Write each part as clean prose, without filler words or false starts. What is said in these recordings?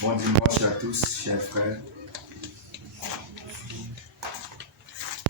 Bon dimanche à tous, chers frères.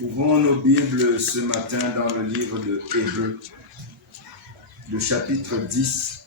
Ouvrons nos Bibles ce matin dans le livre de Hébreux, le chapitre 10.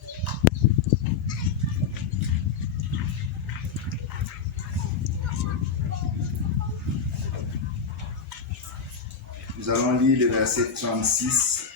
Nous allons lire le verset 36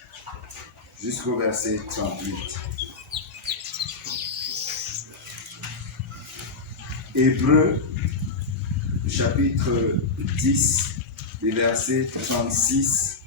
jusqu'au verset 38. Hébreux, chapitre 10, les versets 36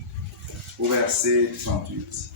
au verset 38.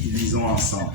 Lisons ensemble.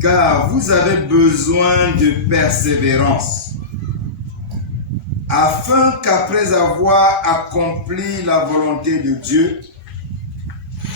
Car vous avez besoin de persévérance, afin qu'après avoir accompli la volonté de Dieu,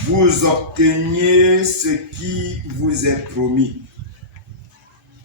vous obteniez ce qui vous est promis.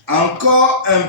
Encore un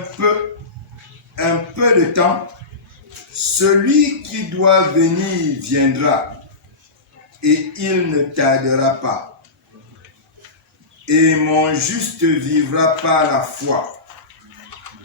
peu de temps, celui qui doit venir viendra, et il ne tardera pas. Et mon juste vivra par la foi.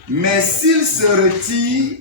Mais s'il se retire,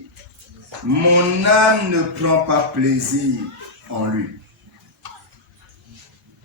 mon âme ne prend pas plaisir en lui.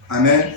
Amen.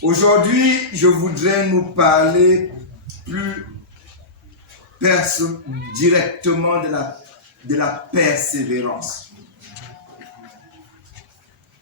Aujourd'hui, je voudrais nous parler plus directement de la persévérance.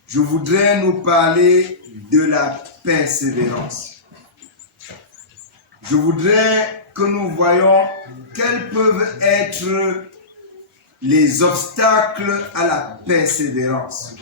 Je voudrais nous parler de la persévérance. Je voudrais que nous voyions quels peuvent être les obstacles à la persévérance.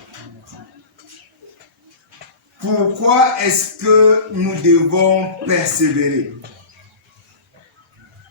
Pourquoi est-ce que nous devons persévérer?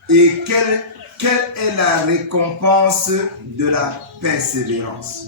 Et quelle est la récompense de la persévérance?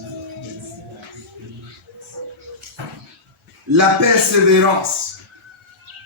La persévérance,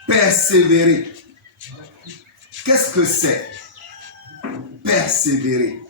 persévérer. Qu'est-ce que c'est? Persévérer.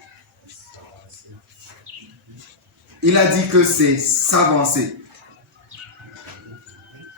Il a dit que c'est s'avancer.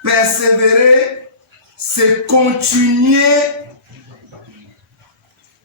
Persévérer, c'est continuer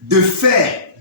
de faire.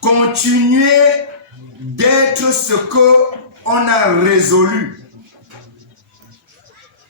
Continuer d'être ce qu'on a résolu.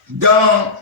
Dans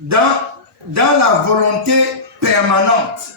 la volonté permanente.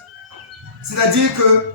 C'est-à-dire que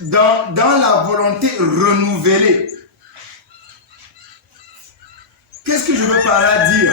dans la volonté renouvelée. Qu'est-ce que je veux par là dire?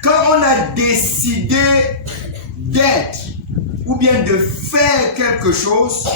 Quand on a décidé d'être ou bien de faire quelque chose,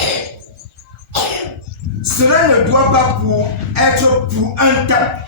cela ne doit pas être pour un temps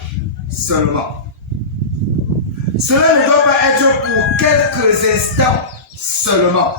seulement. Cela ne doit pas être pour quelques instants seulement.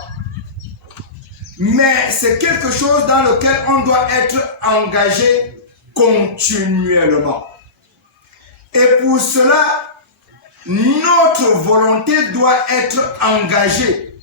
Mais c'est quelque chose dans lequel on doit être engagé continuellement. Et pour cela, notre volonté doit être engagée.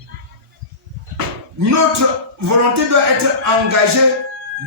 Notre volonté doit être engagée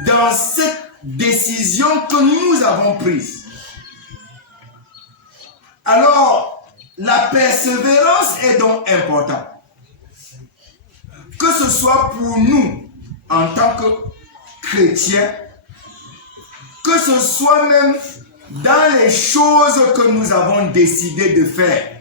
dans cette décision que nous avons prise. Alors, la persévérance est donc importante. Que ce soit pour nous en tant que chrétiens, que ce soit même dans les choses que nous avons décidé de faire.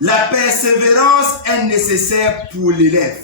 La persévérance est nécessaire pour l'élève.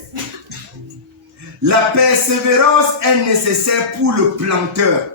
La persévérance est nécessaire pour le planteur.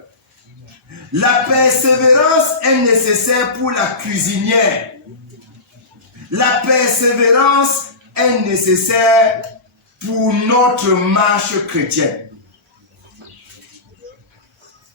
La persévérance est nécessaire pour la cuisinière. La persévérance est nécessaire pour notre marche chrétienne.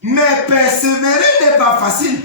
Mais persévérer n'est pas facile.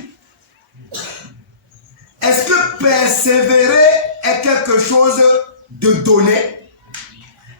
Est-ce que persévérer est quelque chose de donné?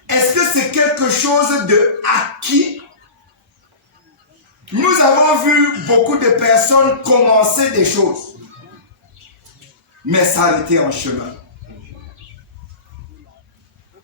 Est-ce que c'est quelque chose de acquis? Nous avons vu beaucoup de personnes commencer des choses, mais s'arrêter en chemin.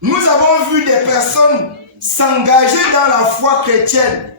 Nous avons vu des personnes s'engager dans la foi chrétienne,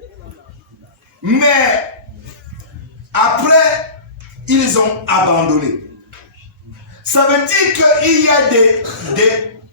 mais Après, ils ont abandonné. Ça veut dire qu'il y a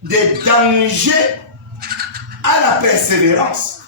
des dangers à la persévérance.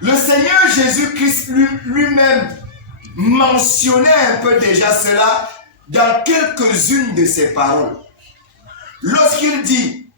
Le Seigneur Jésus-Christ lui-même mentionnait un peu déjà cela dans quelques-unes de ses paroles. Lorsqu'il dit,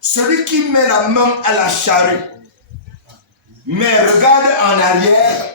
celui qui met la main à la charrue, mais regarde en arrière,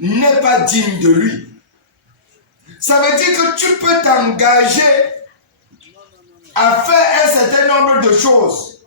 n'est pas digne de lui. Ça veut dire que tu peux t'engager à faire un certain nombre de choses,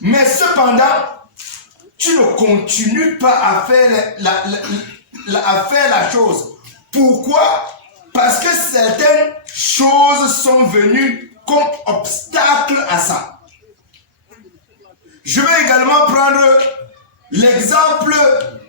mais cependant, tu ne continues pas à faire la chose. Pourquoi? Parce que certaines choses sont venues comme obstacle à ça. Je vais également prendre l'exemple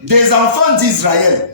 des enfants d'Israël.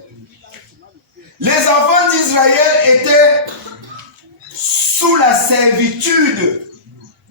Les enfants d'Israël étaient sous la servitude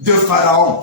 de Pharaon.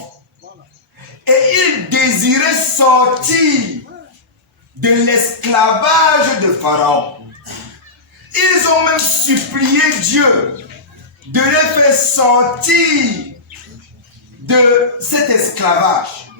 Et ils désiraient sortir de l'esclavage de Pharaon. Ils ont même supplié Dieu de les faire sortir de cet esclavage.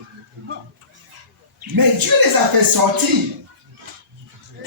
Mais Dieu les a fait sortir.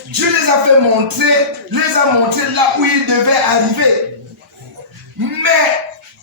Dieu les a fait montrer, les a montrés là où ils devaient arriver. Mais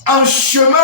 en chemin,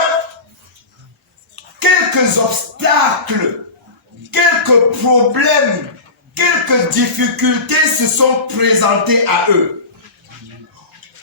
quelques obstacles, quelques problèmes, quelques difficultés se sont présentées à eux.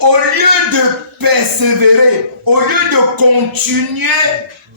Au lieu de persévérer, au lieu de continuer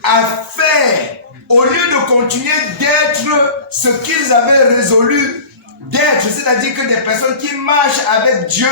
à faire, au lieu de continuer d'être ce qu'ils avaient résolu d'être, c'est-à-dire que des personnes qui marchent avec Dieu,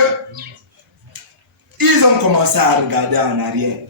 ils ont commencé à regarder en arrière.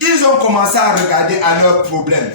Ils ont commencé à regarder à leurs problèmes.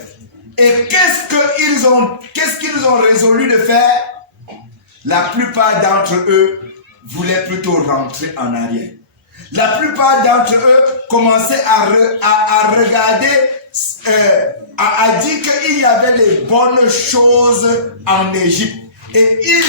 Et qu'est-ce qu'ils ont résolu de faire? La plupart d'entre eux voulaient plutôt rentrer en arrière. La plupart d'entre eux commençaient à regarder, à dire qu'il y avait les bonnes choses en Égypte. Et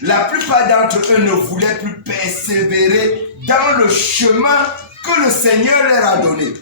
la plupart d'entre eux ne voulaient plus persévérer dans le chemin que le Seigneur leur a donné.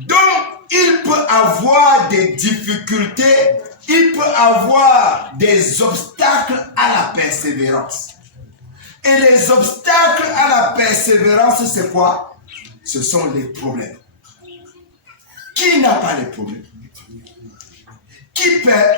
Donc, il peut avoir des difficultés, il peut avoir des obstacles à la persévérance. Et les obstacles à la persévérance, c'est quoi? Ce sont les problèmes. Qui n'a pas de problèmes? Qui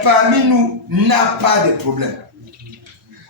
parmi nous n'a pas de problèmes?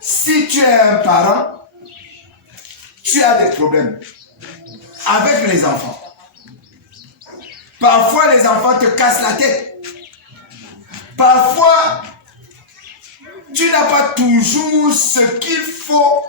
Si tu es un parent, tu as des problèmes avec les enfants. Parfois, les enfants te cassent la tête. Parfois, tu n'as pas toujours ce qu'il faut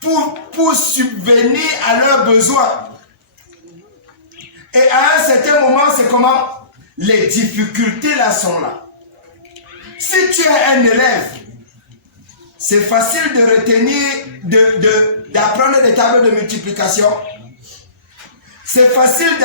pour subvenir à leurs besoins. Et à un certain moment, c'est comment? Les difficultés là sont là. Si tu es un élève, c'est facile de retenir, d'apprendre des tables de multiplication. C'est facile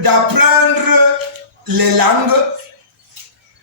d'apprendre les langues.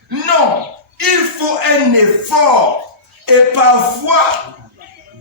Non, il faut un effort. Et parfois,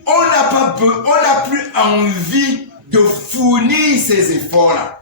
on n'a plus envie de fournir ces efforts-là.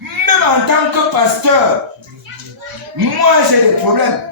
Même en tant que pasteur, moi j'ai des problèmes.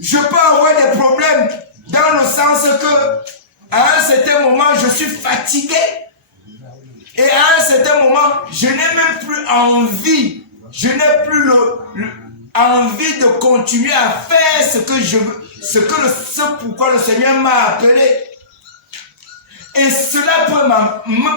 Je peux avoir des problèmes dans le sens que, à un certain moment, je suis fatigué. Et à un certain moment, je n'ai même plus envie. Je n'ai plus envie de continuer à faire ce pourquoi le Seigneur m'a appelé. Et cela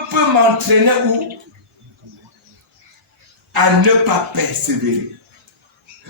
peut m'entraîner où? À ne pas persévérer.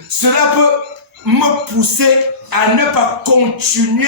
Cela peut me pousser à ne pas continuer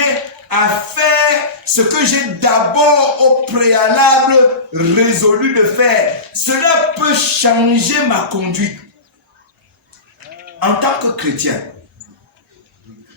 à faire ce que j'ai d'abord au préalable résolu de faire. Cela peut changer ma conduite. En tant que chrétien,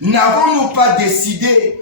n'avons-nous pas décidé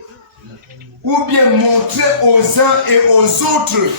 ou bien montré aux uns et aux autres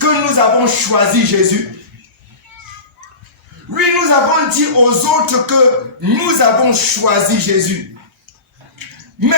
que nous avons choisi Jésus? Oui, nous avons dit aux autres que nous avons choisi Jésus. Mais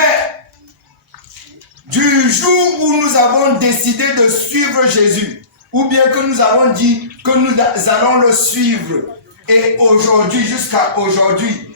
du jour où nous avons décidé de suivre Jésus, ou bien que nous avons dit que nous allons le suivre, et aujourd'hui, jusqu'à aujourd'hui,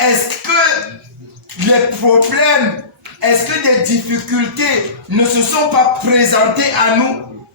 est-ce que les problèmes, est-ce que des difficultés ne se sont pas présentées à nous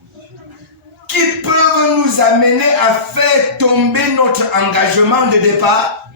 qui peuvent nous amener à faire tomber notre engagement de départ?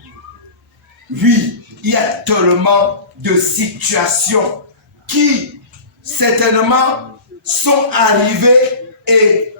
Oui, il y a tellement de situations qui certainement sont arrivées et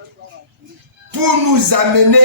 pour nous amener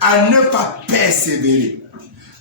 à ne pas persévérer,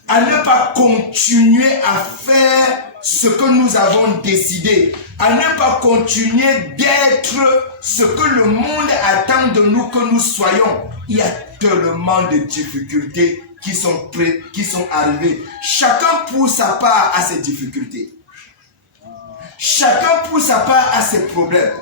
à ne pas continuer à faire ce que nous avons décidé, à ne pas continuer d'être ce que le monde attend de nous que nous soyons. Il y a tellement de difficultés qui sont arrivées. Chacun pour sa part à ses difficultés. Chacun pour sa part à ses problèmes.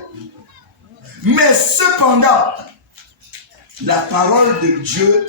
Mais cependant, la parole de Dieu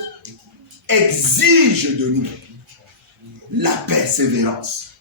exige de nous la persévérance.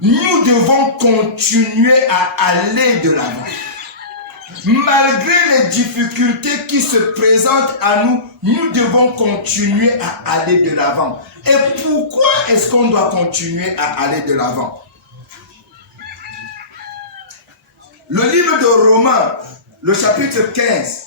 Nous devons continuer à aller de l'avant. Malgré les difficultés qui se présentent à nous, nous devons continuer à aller de l'avant. Et pourquoi est-ce qu'on doit continuer à aller de l'avant? Le livre de Romains, le chapitre 15,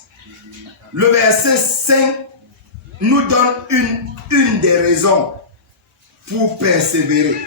le verset 5, nous donne une des raisons pour persévérer.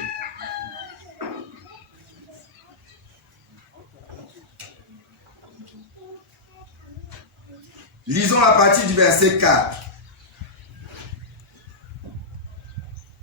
Lisons à partir du verset 4.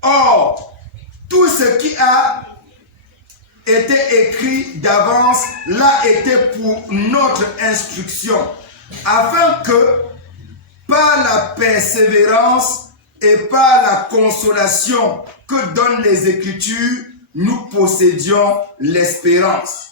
Or, tout ce qui a été écrit d'avance l'a été pour notre instruction, afin que, par la persévérance et par la consolation que donnent les Écritures, nous possédions l'espérance.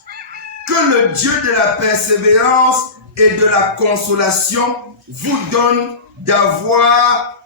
Que le Dieu de la persévérance et de la consolation vous donne d'avoir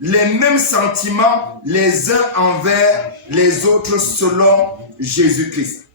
les mêmes sentiments les uns envers les autres selon Jésus-Christ.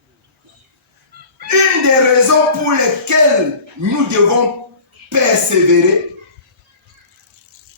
Une des raisons pour lesquelles nous devons persévérer,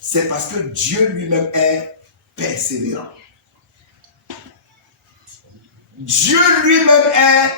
c'est parce que Dieu lui-même est persévérant. Dieu lui-même est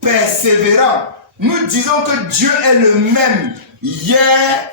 persévérant. Nous disons que Dieu est le même hier,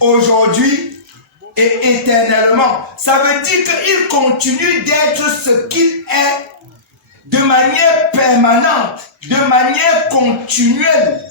aujourd'hui et éternellement. Ça veut dire qu'il continue d'être ce qu'il est de manière permanente, de manière continuelle.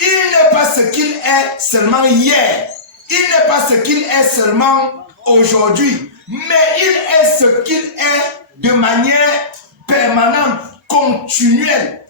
Il n'est pas ce qu'il est seulement hier. Il n'est pas ce qu'il est seulement aujourd'hui. Mais il est ce qu'il est de manière permanente, continuelle.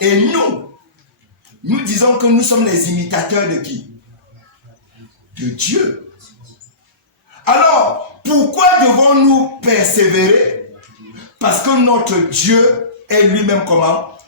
Et nous disons que nous sommes les imitateurs de qui? De Dieu. Alors, pourquoi devons-nous persévérer? Parce que notre Dieu est lui-même comment?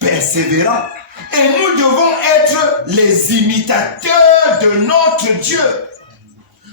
Persévérant. Et nous devons être les imitateurs de notre Dieu.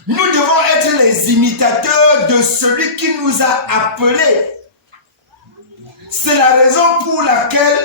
Nous devons être les imitateurs de celui qui nous a appelés. C'est la raison pour laquelle,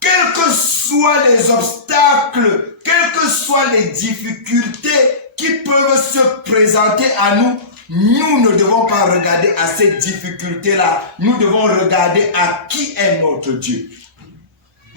quels que soient les obstacles, quelles que soient les difficultés qui peuvent se présenter à nous, nous ne devons pas regarder à ces difficultés-là. Nous devons regarder à qui est notre Dieu.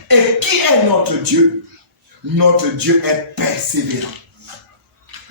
Et qui est notre Dieu? Notre Dieu est persévérant.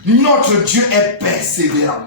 Notre Dieu est persévérant.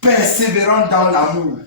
Persévérant dans l'amour.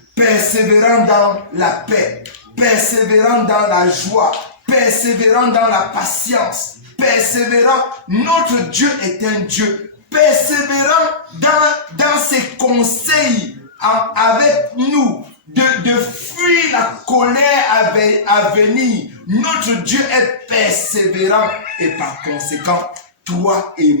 Persévérant dans la paix. Persévérant dans la joie. Persévérant dans la patience. Persévérant. Notre Dieu est un Dieu persévérant dans ses conseils avec nous. De fuir la colère à venir. Notre Dieu est persévérant et par conséquent, toi et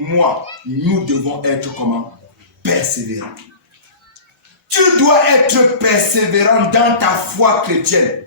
moi, nous devons être comment? Persévérants. Tu dois être persévérant dans ta foi chrétienne.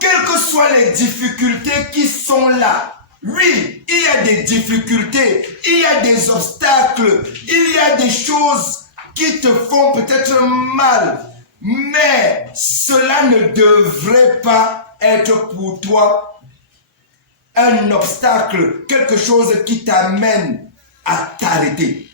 Quelles que soient les difficultés qui sont là, oui, il y a des difficultés, il y a des obstacles, il y a des choses qui te font peut-être mal. Mais cela ne devrait pas être pour toi un obstacle, quelque chose qui t'amène à t'arrêter.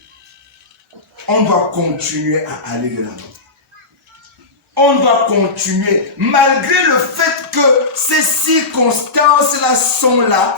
On doit continuer à aller de l'avant. On doit continuer, malgré le fait que ces circonstances-là sont là,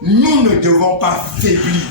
nous ne devons pas faiblir.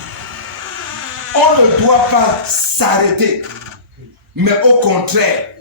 On ne doit pas s'arrêter. Mais au contraire,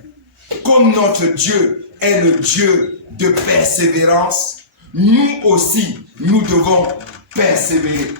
comme notre Dieu est le Dieu de persévérance, nous aussi, nous devons persévérer.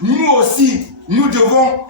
Nous aussi, nous devons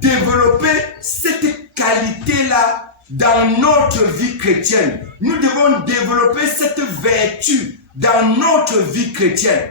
développer cette qualité-là dans notre vie chrétienne. Nous devons développer cette vertu dans notre vie chrétienne.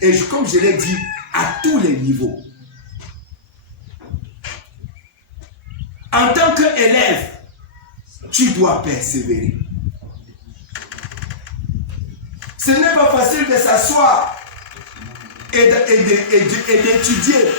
Et comme je l'ai dit, à tous les niveaux. En tant qu'élève, tu dois persévérer. Ce n'est pas facile de s'asseoir et d'étudier.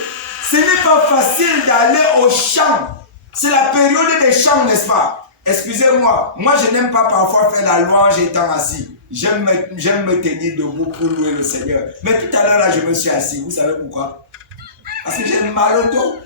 Ce n'est pas facile d'aller au champ. C'est la période des champs, n'est-ce pas? Excusez-moi, moi je n'aime pas parfois faire la louange étant assis. J'aime me tenir debout pour louer le Seigneur. Mais tout à l'heure là, je me suis assis. Vous savez pourquoi? Parce que j'ai mal au dos.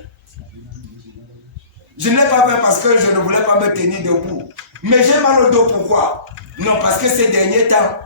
Je ne l'ai pas fait parce que je ne voulais pas me tenir debout. Mais j'ai mal au dos, pourquoi? Non, parce que ces derniers temps,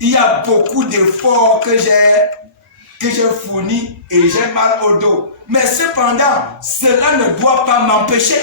il y a beaucoup d'efforts que j'ai fournis et j'ai mal au dos. Mais cependant, cela ne doit pas m'empêcher.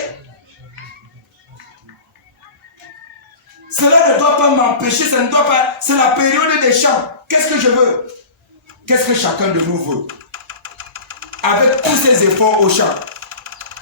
Cela ne doit pas m'empêcher, ça ne doit pas... C'est la période des champs. Qu'est-ce que je veux? Qu'est-ce que chacun de nous veut? Avec tous ces efforts au champ,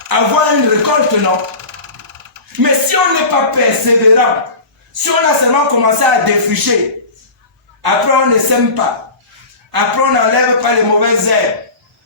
avoir une récolte, non? Mais si on n'est pas persévérant, si on a seulement commencé à défricher, après on ne sème pas, après on n'enlève pas les mauvaises herbes,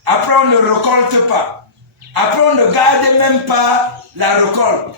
après on ne récolte pas, après on ne garde même pas la récolte,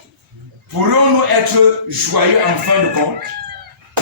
pourrions-nous être joyeux en fin de compte?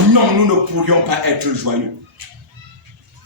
Non, nous ne pourrions pas être joyeux.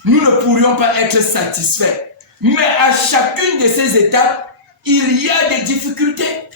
Nous ne pourrions pas être satisfaits. Mais à chacune de ces étapes, il y a des difficultés.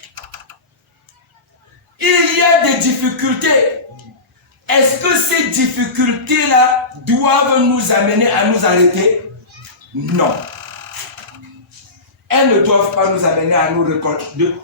Il y a des difficultés. Est-ce que ces difficultés-là doivent nous amener à nous arrêter? Non. Elles ne doivent pas nous amener à nous récolter.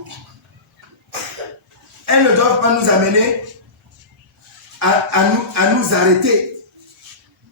Elles ne doivent pas nous amener à nous arrêter.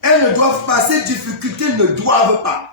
Elles ne doivent pas, ces difficultés ne doivent pas.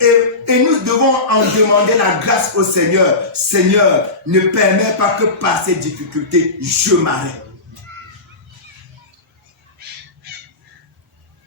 Et nous devons en demander la grâce au Seigneur. Seigneur, ne permets pas que par ces difficultés, je m'arrête.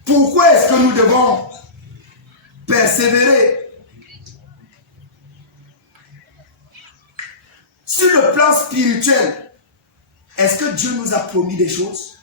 Pourquoi est-ce que nous devons persévérer? Sur le plan spirituel, est-ce que Dieu nous a promis des choses?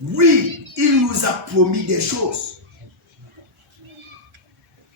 Oui, il nous a promis des choses.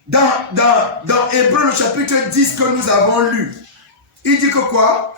Dans Hébreux, le chapitre 10 que nous avons lu, il dit que quoi?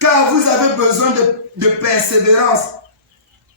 Car vous avez besoin de persévérance,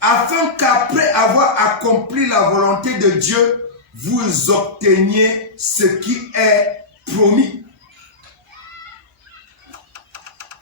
afin qu'après avoir accompli la volonté de Dieu, vous obteniez ce qui est promis.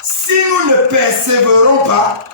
Si nous ne persévérons pas,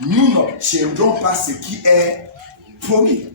nous n'obtiendrons pas ce qui est promis.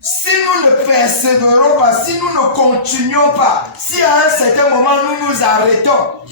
Si nous ne persévérons pas, si nous ne continuons pas, si à un certain moment nous nous arrêtons,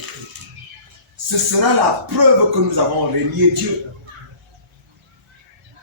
ce sera la preuve que nous avons renié Dieu.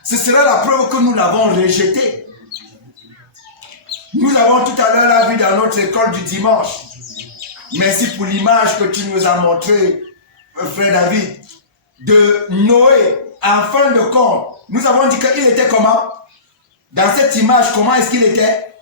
Ce sera la preuve que nous l'avons rejeté. Nous avons tout à l'heure vu dans notre école du dimanche. Merci pour l'image que tu nous as montrée, frère David, de Noé. En fin de compte, nous avons dit qu'il était comment? Dans cette image, comment est-ce qu'il était?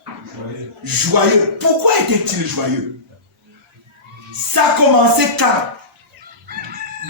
Joyeux. Pourquoi était-il joyeux? Ça a commencé quand?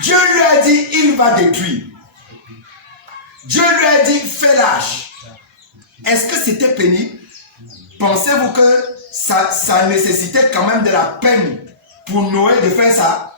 Dieu lui a dit, il va détruire. Dieu lui a dit, fais l'âge. Est-ce que c'était pénible? Pensez-vous que ça nécessitait quand même de la peine pour Noé de faire ça?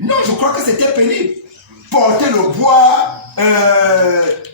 Non, je crois que c'était pénible. Porter le bois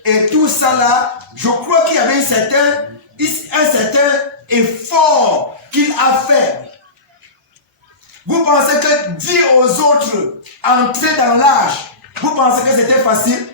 et tout ça là, je crois qu'il y avait un certain effort qu'il a fait. Vous pensez que dire aux autres, entrer dans l'âge, vous pensez que c'était facile?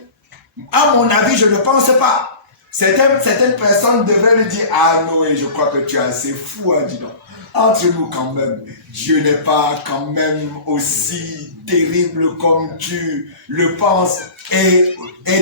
À mon avis, je ne pense pas. Certaines personnes devraient lui dire, ah Noé, je crois que tu es assez fou, hein, dis donc. Entre nous quand même, Dieu n'est pas quand même aussi terrible comme tu le penses. Et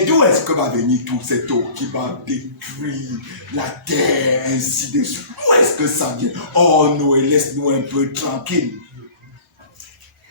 d'où est-ce que va venir toute cette eau qui va détruire la terre, ainsi de suite? D'où est-ce que ça vient? Oh Noé, laisse-nous un peu tranquille.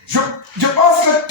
Je pense que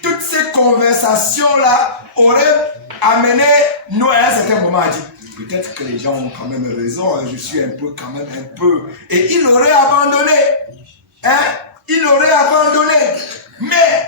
toutes ces conversations-là auraient amené Noé à un certain moment à dire, peut-être que les gens ont quand même raison, hein, je suis quand même un peu... Et il aurait abandonné. Hein? Il aurait abandonné. Mais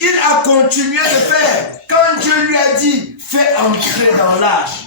il a continué de faire. Quand Dieu lui a dit, fais entrer dans l'arche.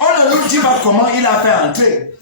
On ne nous dit pas comment il a fait entrer.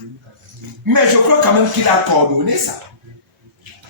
Mais je crois quand même qu'il a coordonné ça.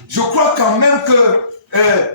Je crois quand même que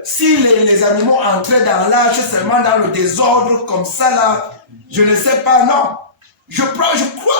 si les animaux entraient dans l'arche seulement dans le désordre comme ça là, je ne sais pas, non. Je crois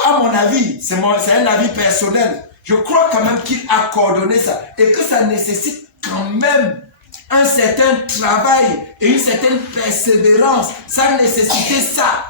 à mon avis, c'est un avis personnel, je crois quand même qu'il a coordonné ça et que ça nécessite quand même un certain travail et une certaine persévérance. Ça nécessitait ça.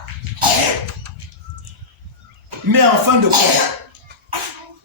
Mais en fin de compte,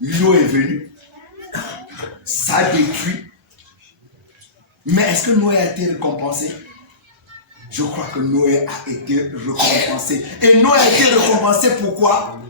l'eau est venue, ça détruit. Mais est-ce que Noé a été récompensé? Je crois que Noé a été récompensé. Et Noé a été récompensé pourquoi?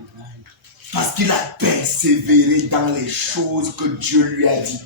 Parce qu'il a persévéré dans les choses que Dieu lui a dit.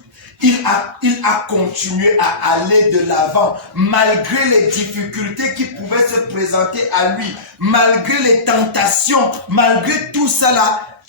Il a continué à aller de l'avant, malgré les difficultés qui pouvaient se présenter à lui, malgré les tentations, malgré tout cela,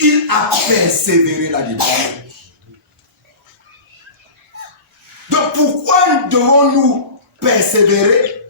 il a persévéré là-dedans. Donc pourquoi devons-nous persévérer?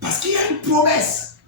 Parce qu'il y a une promesse.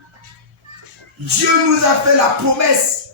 Dieu nous a fait la promesse.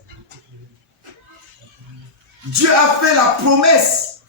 Dieu a fait la promesse.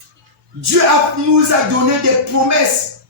Dieu nous a donné des promesses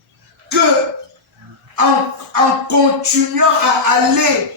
que en continuant à aller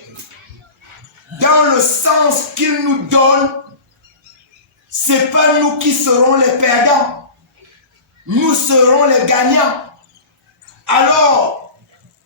dans le sens qu'il nous donne, c'est pas nous qui serons les perdants. Nous serons les gagnants. Alors,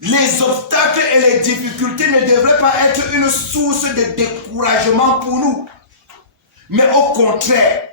les obstacles et les difficultés ne devraient pas être une source de découragement pour nous. Mais au contraire,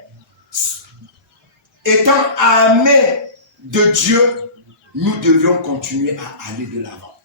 étant armés de Dieu, nous devions continuer à aller de l'avant.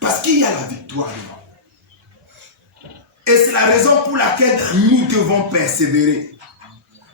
Parce qu'il y a la victoire devant. Et c'est la raison pour laquelle nous devons persévérer.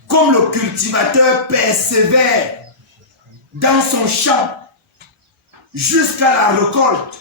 Comme le cultivateur persévère dans son champ jusqu'à la récolte.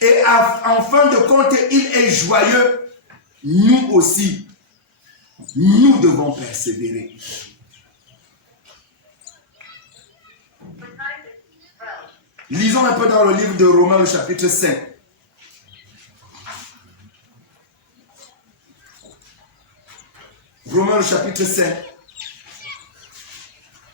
Et en fin de compte, il est joyeux. Nous aussi, nous devons persévérer. Lisons un peu dans le livre de Romains, le chapitre 5. Romains, le chapitre 5.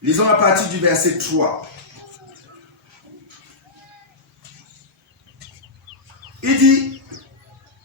Lisons à partir du verset 3. Il dit,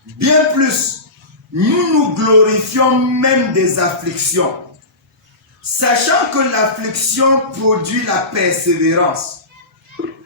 bien plus, nous nous glorifions même des afflictions, sachant que l'affliction produit la persévérance.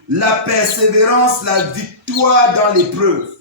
La persévérance, la victoire dans l'épreuve.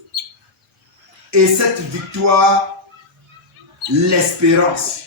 Et cette victoire, l'espérance.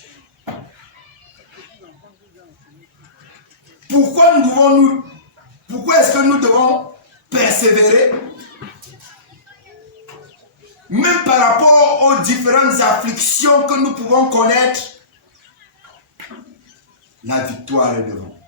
Pourquoi est-ce que nous devons persévérer? Même par rapport aux différentes afflictions que nous pouvons connaître, la victoire est devant.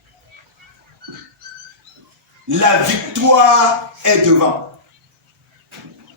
La victoire est devant.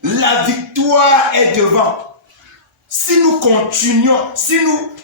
La victoire est devant. Si nous continuons,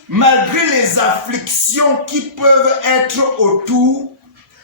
malgré les afflictions qui peuvent être autour,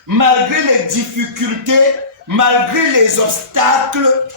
malgré les difficultés, malgré les obstacles,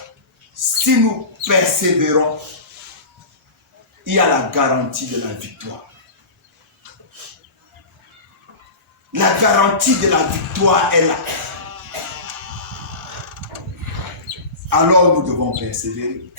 si nous persévérons, il y a la garantie de la victoire. La garantie de la victoire est là. Alors nous devons persévérer.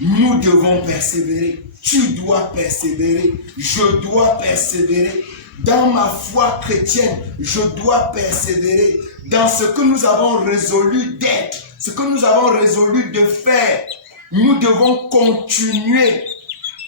Nous devons persévérer. Tu dois persévérer. Je dois persévérer. Dans ma foi chrétienne, je dois persévérer. Dans ce que nous avons résolu d'être, ce que nous avons résolu de faire, nous devons continuer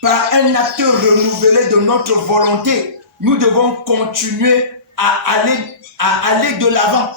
par un acte renouvelé de notre volonté. Nous devons continuer à aller de l'avant.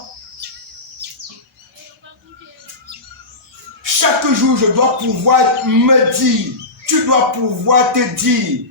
Chaque jour, je dois pouvoir me dire, tu dois pouvoir te dire,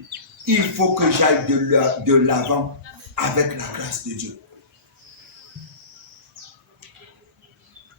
il faut que j'aille de l'avant avec la grâce de Dieu.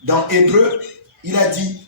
Dans Hébreu, il a dit,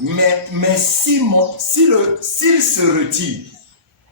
mais s'il se retire,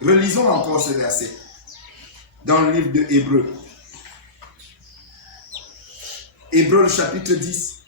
relisons encore ce verset dans le livre de Hébreu. Hébreu, le chapitre 10.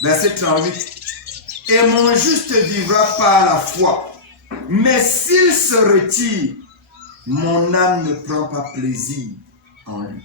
Verset 38. Et mon juste vivra par la foi. Mais s'il se retire, mon âme ne prend pas plaisir en lui.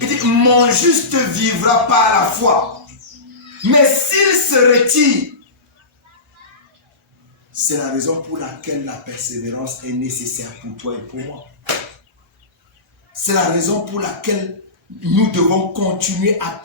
Il dit, mon juste vivra par la foi. Mais s'il se retire, c'est la raison pour laquelle la persévérance est nécessaire pour toi et pour moi. C'est la raison pour laquelle nous devons continuer à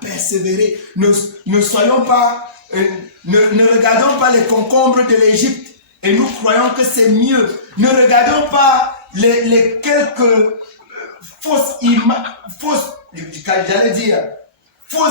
persévérer. Ne soyons pas, ne regardons pas les concombres de l'Égypte et nous croyons que c'est mieux. Ne regardons pas les quelques faux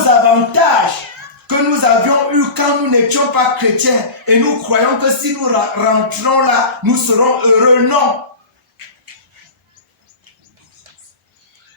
avantages que nous avions eus quand nous n'étions pas chrétiens et nous croyons que si nous rentrons là, nous serons heureux. Non.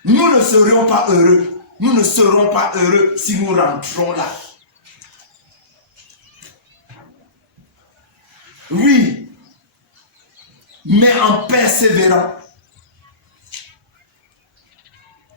Nous ne serions pas heureux. Nous ne serons pas heureux si nous rentrons là. Oui, mais en persévérant,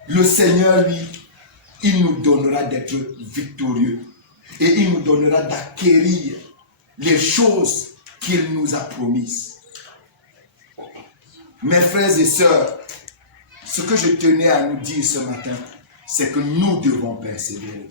le Seigneur, lui, il nous donnera d'être victorieux et il nous donnera d'acquérir les choses qu'il nous a promises. Mes frères et sœurs, ce que je tenais à nous dire ce matin, c'est que nous devons persévérer.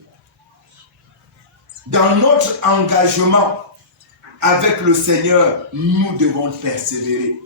Dans notre engagement avec le Seigneur, nous devons persévérer.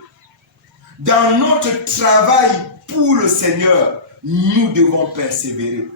Dans notre travail pour le Seigneur, nous devons persévérer.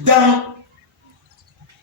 Dans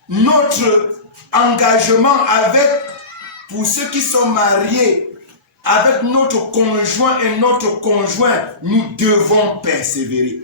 notre engagement pour ceux qui sont mariés, avec notre conjoint et notre conjoint, nous devons persévérer.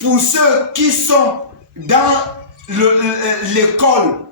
Pour ceux qui sont dans l'école,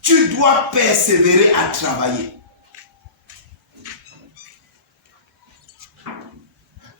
tu dois persévérer à travailler.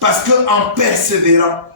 Parce qu'en persévérant,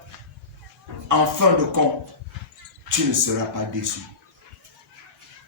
en fin de compte, tu ne seras pas déçu.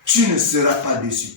Tu ne seras pas déçu.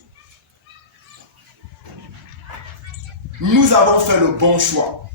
Nous avons fait le bon choix.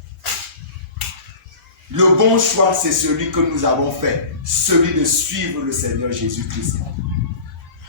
Le bon choix, c'est celui que nous avons fait, celui de suivre le Seigneur Jésus-Christ.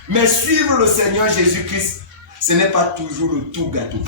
Mais suivre le Seigneur Jésus-Christ, ce n'est pas toujours le tout gâteau.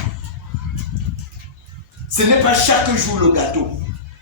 Ce n'est pas chaque jour le gâteau.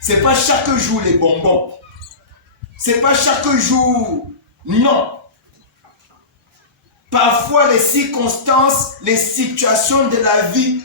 Ce n'est pas chaque jour les bonbons. Ce n'est pas chaque jour... Non. Parfois, les circonstances, les situations de la vie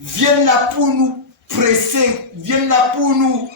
viennent là pour nous presser, viennent là pour nous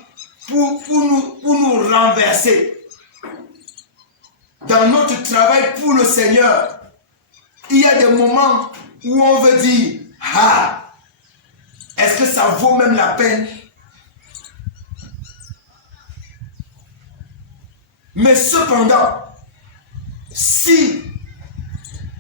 renverser. Dans notre travail pour le Seigneur, il y a des moments où on veut dire, ah, est-ce que ça vaut même la peine? Mais cependant, si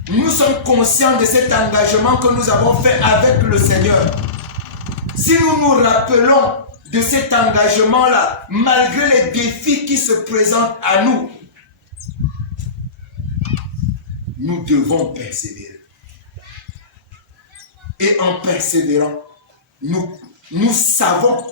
nous sommes conscients de cet engagement que nous avons fait avec le Seigneur, si nous nous rappelons de cet engagement-là, malgré les défis qui se présentent à nous, nous devons persévérer. Et en persévérant, nous savons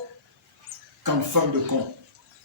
qu'en fin de compte,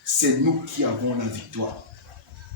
c'est nous qui avons la victoire.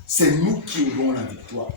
C'est nous qui avons la victoire.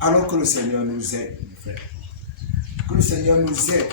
Alors que le Seigneur nous aide, mes frères. Que le Seigneur nous aide,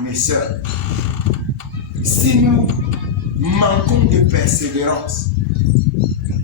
mes sœurs. Si nous manquons de persévérance,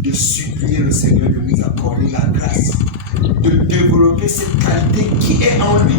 de supplier le Seigneur de nous accorder la grâce, de développer cette qualité qui est en lui.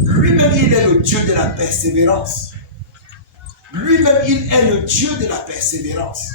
Lui-même, il est le Dieu de la persévérance. Lui-même, il est le Dieu de la persévérance.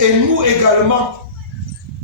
Et nous également,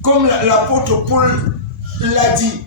comme l'apôtre Paul l'a dit,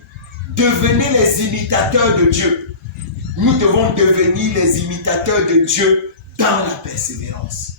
devenez les imitateurs de Dieu. Nous devons devenir les imitateurs de Dieu dans la persévérance.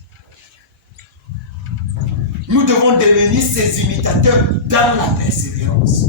Nous devons devenir ces imitateurs dans la persévérance.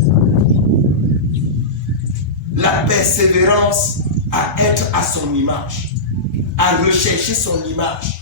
La persévérance à être à son image, à rechercher son image.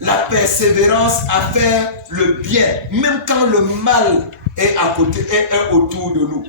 La persévérance à faire le bien, même quand le mal est à côté, est autour de nous.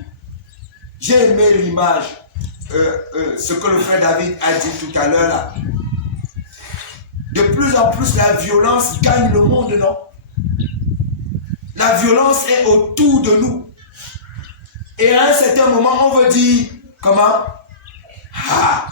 J'ai aimé l'image, ce que le frère David a dit tout à l'heure là. De plus en plus, la violence gagne le monde, non? La violence est autour de nous. Et à un certain moment, on veut dire, comment? Ah,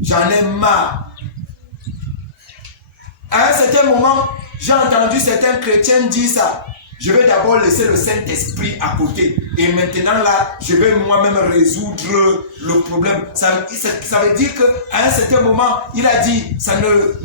j'en ai marre. À un certain moment, j'ai entendu certains chrétiens dire ça. Je vais d'abord laisser le Saint-Esprit à côté. Et maintenant là, je vais moi-même résoudre le problème. Ça veut dire qu'à un certain moment, il a dit,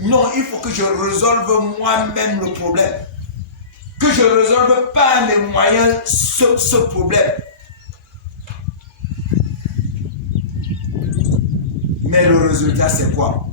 non, il faut que je résolve moi-même le problème. Que je ne résolve pas mes moyens ce problème. Mais le résultat, c'est quoi?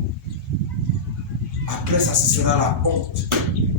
Après ça, ce sera la honte.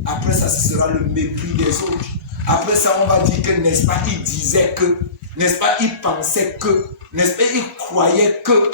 Après ça, ce sera le mépris des autres. Après ça, on va dire que, n'est-ce pas, il disait que, n'est-ce pas, il pensait que, n'est-ce pas, il croyait que.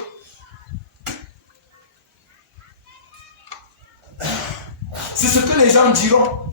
C'est ce que les gens diront.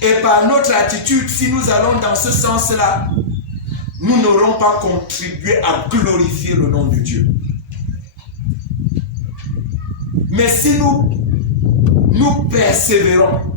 Et par notre attitude, si nous allons dans ce sens-là, nous n'aurons pas contribué à glorifier le nom de Dieu. Mais si nous persévérons,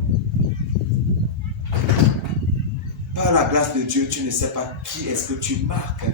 par la grâce de Dieu, tu ne sais pas qui est-ce que tu marques.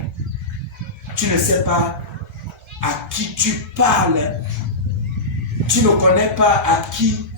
Tu ne sais pas à qui tu parles. Tu ne connais pas à qui,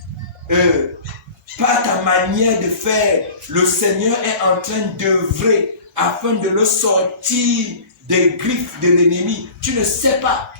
par ta manière de faire, le Seigneur est en train d'œuvrer afin de le sortir des griffes de l'ennemi. Tu ne sais pas.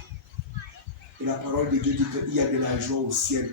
Et la parole de Dieu dit qu'il y a de la joie au ciel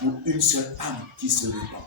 pour une seule âme qui se répand.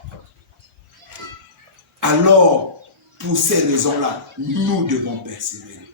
Alors, pour ces raisons-là, nous devons persévérer.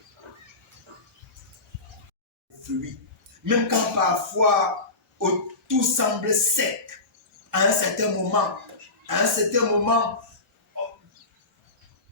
Même quand parfois tout semble sec, à un certain moment,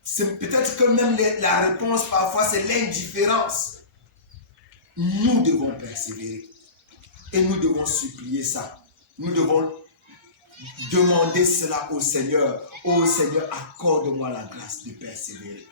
c'est peut-être que même la réponse parfois c'est l'indifférence. Nous devons persévérer. Et nous devons supplier ça. Nous devons demander cela au Seigneur. Oh Seigneur, accorde-moi la grâce de persévérer.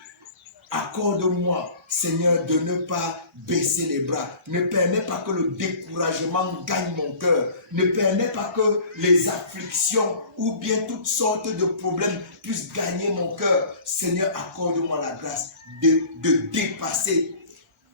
Accorde-moi, Seigneur, de ne pas baisser les bras. Ne permets pas que le découragement gagne mon cœur. Ne permets pas que les afflictions ou bien toutes sortes de problèmes puissent gagner mon cœur. Seigneur, accorde-moi la grâce de dépasser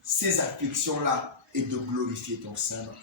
ces afflictions-là et de glorifier ton Saint-Nom.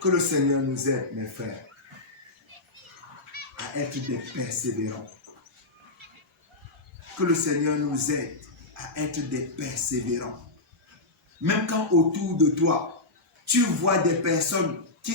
Que le Seigneur nous aide, mes frères, à être des persévérants. Que le Seigneur nous aide à être des persévérants. Même quand autour de toi, tu vois des personnes qui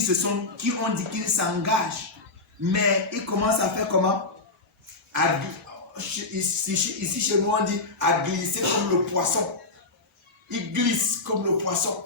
ont dit qu'ils s'engagent, mais ils commencent à faire comment? Ici chez nous, on dit à glisser comme le poisson. Ils glissent comme le poisson.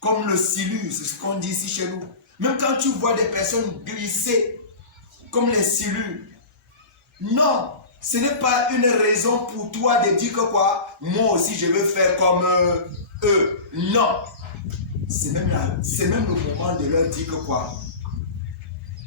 Comme le silure, c'est ce qu'on dit ici chez nous. Même quand tu vois des personnes glisser comme les silures, non, ce n'est pas une raison pour toi de dire que quoi, moi aussi je veux faire comme eux. Non, c'est même le moment de leur dire que quoi,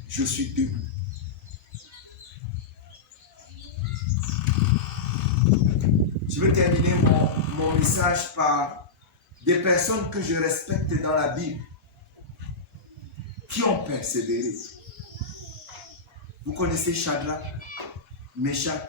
je suis debout. Je vais terminer mon message par des personnes que je respecte dans la Bible qui ont persévéré. Vous connaissez Shadrach, Meshach,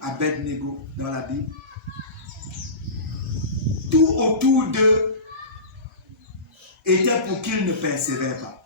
Abednego dans la Bible. Tout autour d'eux était pour qu'ils ne persévèrent pas.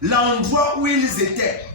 L'endroit où ils étaient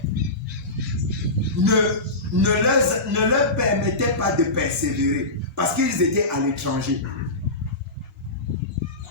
ne leur permettait pas de persévérer parce qu'ils étaient à l'étranger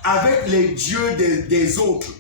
avec les dieux des autres.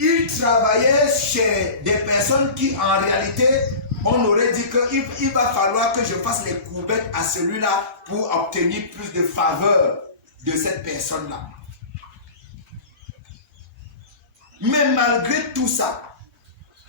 Ils travaillaient chez des personnes qui en réalité on aurait dit qu'il va falloir que je fasse les courbettes à celui-là pour obtenir plus de faveur de cette personne-là. Mais malgré tout ça,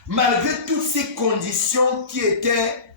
malgré toutes ces conditions qui étaient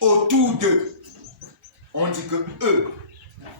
autour d'eux, on dit que eux,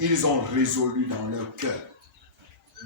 ils ont résolu dans leur cœur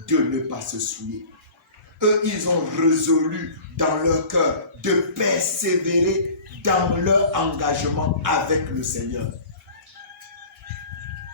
de ne pas se souiller. Eux, ils ont résolu dans leur cœur de persévérer dans leur engagement avec le Seigneur.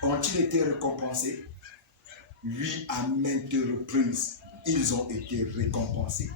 Ont-ils été récompensés? Oui, à maintes reprises, ils ont été récompensés.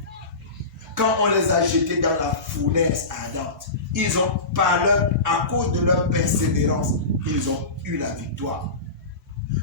Quand on les a jetés dans la fournaise ardente, ils ont, à cause de leur persévérance, ils ont eu la victoire.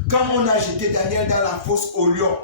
Quand on a jeté Daniel dans la fosse au lion,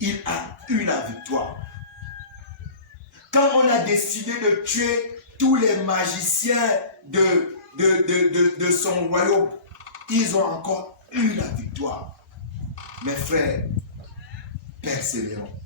il a eu la victoire. Quand on a décidé de tuer tous les magiciens de son royaume, ils ont encore eu la victoire. Mes frères, persévérons.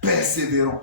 Persévérons.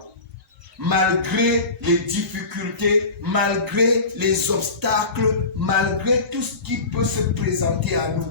Malgré les difficultés, malgré les obstacles, malgré tout ce qui peut se présenter à nous,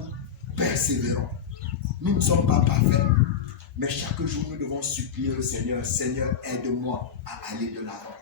persévérons. Nous ne sommes pas parfaits, mais chaque jour nous devons supplier le Seigneur. Seigneur, aide-moi à aller de l'avant.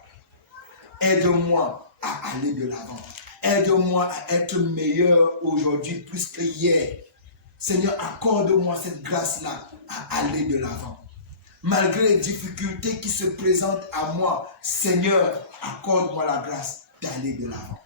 Aide-moi à aller de l'avant. Aide-moi à être meilleur aujourd'hui plus que hier. Seigneur, accorde-moi cette grâce-là à aller de l'avant. Malgré les difficultés qui se présentent à moi, Seigneur, accorde-moi la grâce d'aller de l'avant.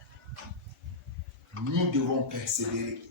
Nous devons persévérer.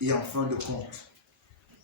Et en fin de compte,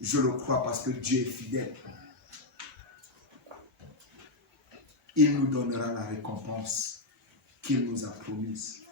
je le crois parce que Dieu est fidèle. Il nous donnera la récompense qu'il nous a promise.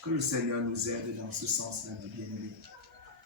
Que le Seigneur nous aide dans ce sens-là, mes bien-aimés.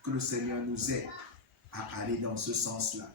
Que le Seigneur nous aide à aller dans ce sens-là.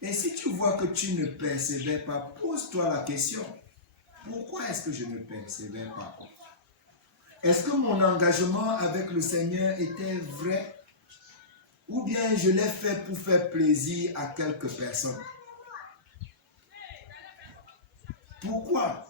Et si tu vois que tu ne persévères pas, pose-toi la question. Pourquoi est-ce que je ne persévère pas? Est-ce que mon engagement avec le Seigneur était vrai? Ou bien je l'ai fait pour faire plaisir à quelques personnes? Pourquoi?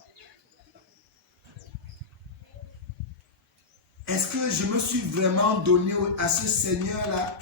Est-ce que je me suis vraiment donné à ce Seigneur-là?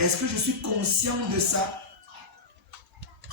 Est-ce que je suis conscient de ça?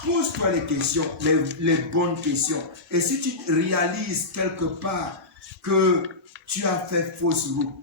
Pose-toi les questions, les bonnes questions. Et si tu réalises quelque part que tu as fait fausse route,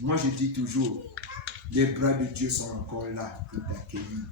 moi je dis toujours, les bras de Dieu sont encore là pour t'accueillir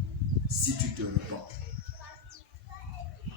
si tu te repens.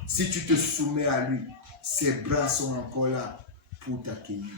Si tu te soumets à lui, ses bras sont encore là pour t'accueillir.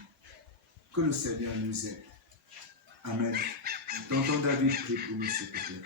Que le Seigneur nous aide. Amen. Tonton David, prie pour nous, s'il te plaît.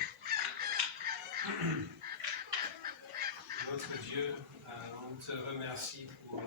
Notre Dieu, on te remercie pour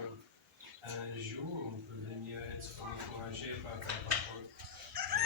un jour où on peut venir être encouragé par ta parole.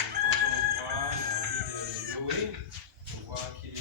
Quand on voit la vie de Noé, on voit qu'il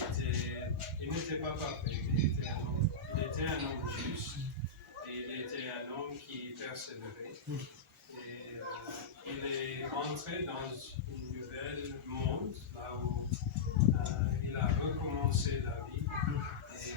n'était pas parfait, il était un homme juste, et il était un homme qui persévérait. Et il est entré dans une nouvelle monde, là où il a recommencé la vie. Et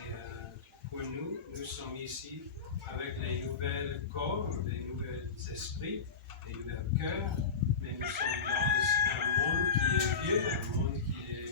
pour nous, nous sommes ici avec les nouvelles corps, les nouveaux esprits, les nouveaux cœurs, mais nous sommes dans un monde qui est vieux, un monde qui est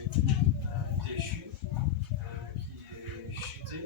déchu, qui est chuté.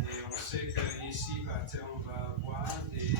Et on sait qu'ici, par terre, on va avoir des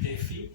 défis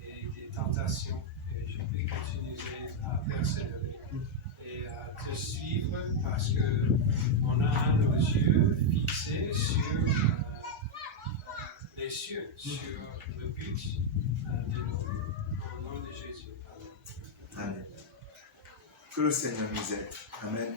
et des tentations. Et je prie que tu nous aides à persévérer et à te suivre parce qu'on a nos yeux fixés sur les cieux, sur le but de nos vies. Que le Seigneur nous aide. Amen.